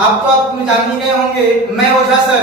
आप जान ही गए होंगे, मैं ओझा सर।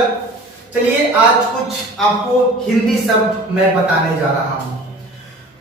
चलिए आज कुछ आपको हिंदी शब्द मैं बताने जा रहा हूं।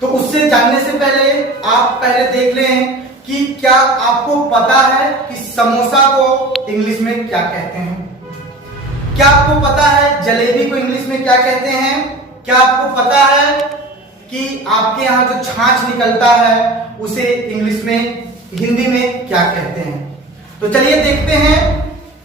तो उससे जानने से पहले आप पहले देख लें कि क्या आपको पता है कि समोसा को इंग्लिश में क्या कहते हैं? क्या आपको पता है जलेबी को इंग्लिश में क्या कहते हैं? क्या आपको पता है कि आपके यहाँ जो छाछ निकलता है उसे इंग्लिश में, हिंदी में क्या कहते हैं? तो चलिए देखते हैं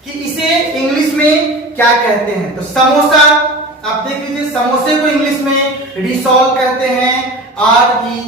कि इसे इंग्लिश में क्या कहते हैं। तो समोसा, आप देख लीजिए, समोसे को इंग्लिश में रिसोल कहते हैं,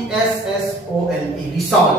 RESSOLE, रिसोल।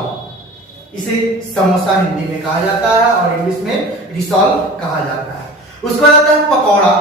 इसे समोसा हिंदी में कहा जाता है और इंग्लिश में रिसोल कहा जाता है। उसके बाद आता है पकौड़ा,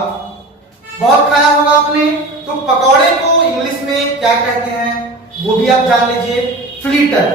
बहुत खाया होगा आपने। तो पकौड़े को इंग्लिश में क्या कहते हैं वो भी आप जान लीजिए, फ्लीटर।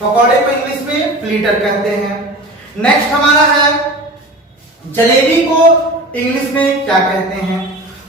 पकौड़े को इंग्लिश में फ्लीटर कहते हैं। नेक्स्ट हमारा है जलेबी को इंग्लिश में क्या कहते हैं?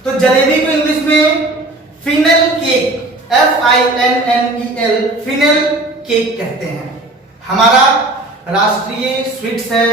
तो जलेबी को इंग्लिश में funnel cake, FINNEL, funnel cake कहते हैं। हमारा राष्ट्रीय स्वीट्स है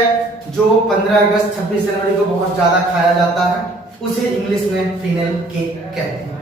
जो 15 अगस्त 26 जनवरी को बहुत ज्यादा खाया जाता है, उसे इंग्लिश में फिनल केक कहते हैं।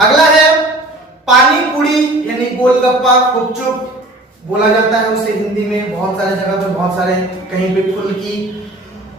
अगला है पानी पूरी यानी गोलगप्पा, गुपचुप बोला जाता है उसे हिंदी में, बहुत सारे जगह पर, बहुत सारे कहीं पे फुल्की,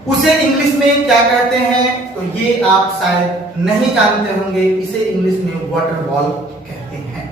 उसे इंग्लिश में क्या कहते हैं? तो ये आप शायद नहीं जानते होंगे, इसे इंग्लिश में वाटर बॉल कहते हैं।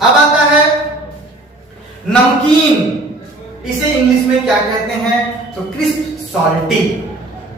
अब आता है नमकीन, इसे इंग्लिश में क्या कहते हैं? तो क्रिस्प सॉल्टी।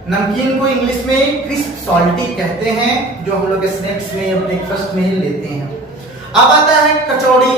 नमकीन को इंग्लिश में क्रिस्प सॉल्टी कहते हैं, जो हम लोग स्नैक्स में या ब्रेकफास्ट में लेते हैं। अब आता है कचौड़ी,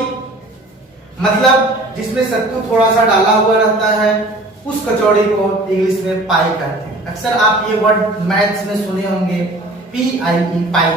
मतलब जिसमें सत्तू थोड़ा सा डाला हुआ रहता है, उस कचौड़ी को इंग्लिश में पाई कहते हैं। अक्सर आप ये वर्ड मैथ्स में सुने होंगे, PIE, पाई।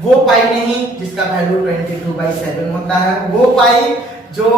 वो पाई नहीं जिसका वैल्यू 22/7 होता है, वो पाई जो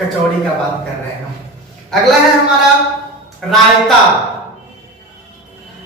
कचौड़ी का बात कर रहे हैं हम। अगला है हमारा रायता,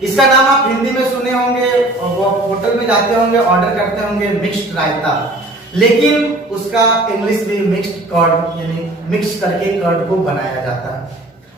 इसका नाम आप हिंदी में सुने होंगे और वो होटल में जाते होंगे, ऑर्डर करते होंगे मिक्स्ड रायता, लेकिन उसका इंग्लिश में मिक्स्ड कर्ड यानी मिक्स करके कर्ड को बनाया जाता है।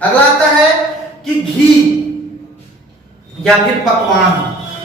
अगला आता है कि घी या फिर पकवान।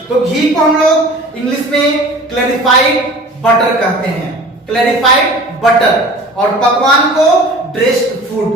तो घी को हम लोग इंग्लिश में क्लैरिफाइड बटर कहते हैं, क्लैरिफाइड बटर। और पकवान को dressed food,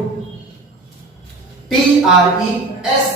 TRESSEDFOOD,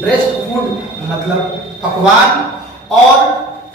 dressed food मतलब पकवान। और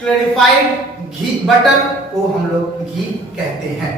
क्लैरिफाइड घी बटर को हम लोग घी कहते हैं।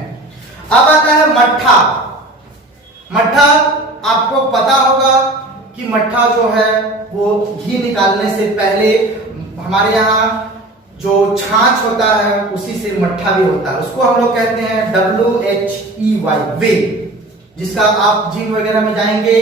अब आता है मट्ठा। मट्ठा आपको पता होगा कि मट्ठा जो है वो घी निकालने से पहले हमारे यहाँ जो छाछ होता है उसी से मट्ठा भी होता है, उसको हम लोग कहते हैं WHEY, वे, जिसका आप जिम वगैरह में जाएंगे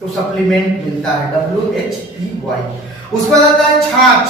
तो सप्लीमेंट मिलता है, WHEY। उसके बाद आता है छाछ।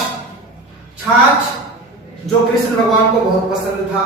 छाछ जो कृष्ण भगवान को बहुत पसंद था,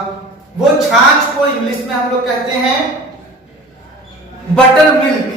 वो छाछ को इंग्लिश में हम लोग कहते हैं बटर मिल्क।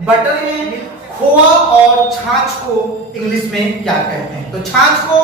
बटर में खोआ और छाछ को इंग्लिश में क्या कहते हैं? तो छाछ को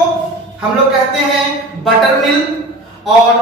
हम लोग कहते हैं बटर मिल्क और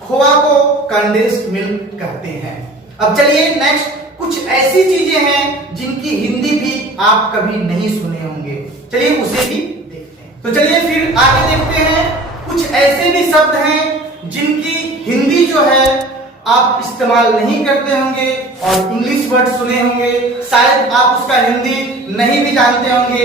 खोआ को कंडेंस्ड मिल्क कहते हैं। अब चलिए नेक्स्ट, कुछ ऐसी चीजें हैं जिनकी हिंदी भी आप कभी नहीं सुने होंगे, चलिए उसे भी देखते हैं। तो चलिए फिर आगे देखते हैं, कुछ ऐसे भी शब्द हैं जिनकी हिंदी जो है आप इस्तेमाल नहीं करते होंगे और इंग्लिश वर्ड सुने होंगे, शायद आप उसका हिंदी नहीं भी जानते होंगे।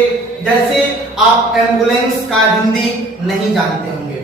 जैसे आप एम्बुलेंस का हिंदी नहीं जानते होंगे,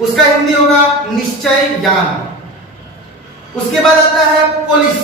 उसका हिंदी होगा निश्चय यान। उसके बाद आता है पुलिस,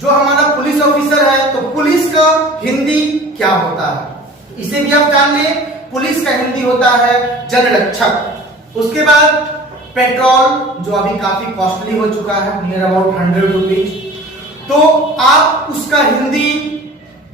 जो हमारा पुलिस ऑफिसर है, तो पुलिस का हिंदी क्या होता है? इसे भी आप जान लें, पुलिस का हिंदी होता है जनरक्षक। उसके बाद पेट्रोल, जो अभी काफी कॉस्टली हो चुका है, नियर अबाउट 100 रुपीज, तो आप उसका हिंदी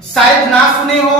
शायद ना सुने हो,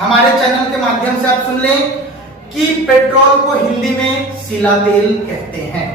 हमारे चैनल के माध्यम से आप सुन लें कि पेट्रोल को हिंदी में सिला तेल कहते हैं।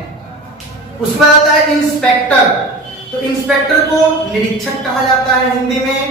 उसमें आता है इंस्पेक्टर, तो इंस्पेक्टर को निरीक्षक कहा जाता है हिंदी में,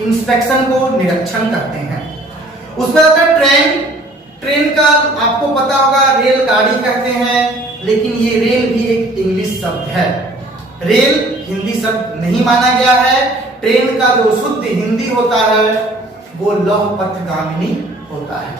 इंस्पेक्शन को निरीक्षण कहते हैं। उसमें आता है ट्रेन। ट्रेन का आपको पता होगा रेलगाड़ी कहते हैं, लेकिन ये रेल भी एक इंग्लिश शब्द है, रेल हिंदी शब्द नहीं माना गया है। ट्रेन का जो शुद्ध हिंदी होता होता है वो लौह पथगामिनी होता है।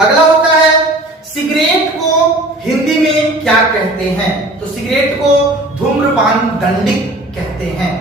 अगला होता है सिगरेट को हिंदी में क्या कहते हैं? तो सिगरेट को धूम्रपान दंडिक कहते हैं।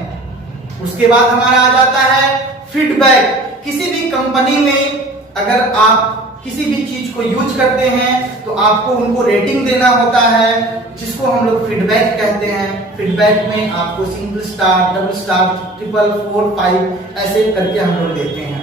उसके बाद हमारा आ जाता है फीडबैक। किसी भी कंपनी में अगर आप किसी भी चीज को यूज करते हैं तो आपको उनको रेटिंग देना होता है, जिसको हम लोग फीडबैक कहते हैं। फीडबैक में आपको single star, double star, triple, 4, 5 ऐसे करके हम लोग देते हैं।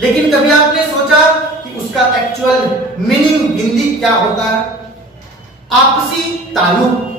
लेकिन कभी आपने सोचा कि उसका एक्चुअल मीनिंग हिंदी क्या होता है? आपसी ताल्लुक।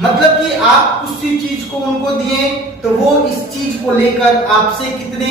मतलब कि आप उसी चीज को उनको दिए तो वो इस चीज को लेकर आपसे कितने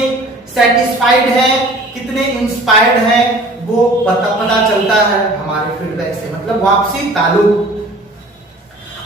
सेटिस्फाइड हैं, कितने इंस्पायर्ड हैं, वो पता चलता है हमारे फीडबैक से, मतलब वापसी ताल्लुक।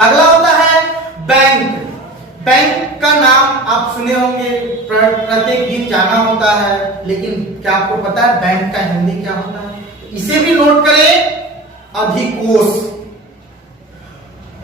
अगला होता है बैंक। बैंक का नाम आप सुने होंगे, प्रत्येक दिन जाना होता है, लेकिन क्या आपको पता है बैंक का हिंदी क्या होता है? इसे भी नोट करें, अधिकोष।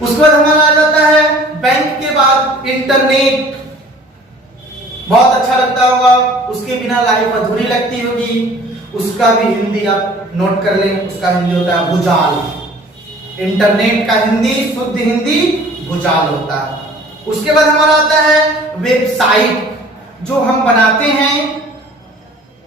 उसके बाद हमारा आ जाता है बैंक के बाद इंटरनेट। बहुत अच्छा लगता होगा, उसके बिना लाइफ अधूरी लगती होगी। उसका भी हिंदी आप नोट कर लें, उसका हिंदी होता है भुजाल। इंटरनेट का हिंदी, शुद्ध हिंदी भुजाल होता है। उसके बाद हमारा आता है वेबसाइट। जो हम बनाते हैं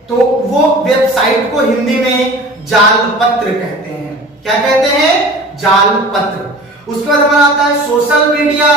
तो वो वेबसाइट को हिंदी में जाल पत्र कहते हैं। क्या कहते हैं? जाल पत्र। उसके बाद हमारा आता है सोशल मीडिया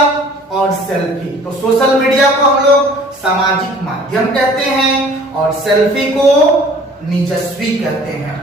और सेल्फी। तो सोशल मीडिया को हम लोग सामाजिक माध्यम कहते हैं और सेल्फी को निजस्वी कहते हैं।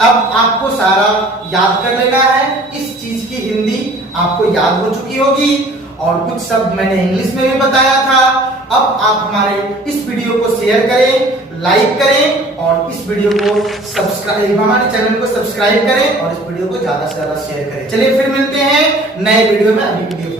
अब आपको सारा याद कर लेना है। इस चीज की हिंदी आपको याद हो चुकी होगी और कुछ शब्द मैंने इंग्लिश में भी बताया था। अब आप हमारे इस वीडियो को शेयर करें, लाइक करें और इस वीडियो को सब्सक्राइब, हमारे चैनल को सब्सक्राइब करें और इस वीडियो को ज्यादा से ज्यादा शेयर करें। चलिए फिर मिलते हैं नए वीडियो में। अभी वीडियो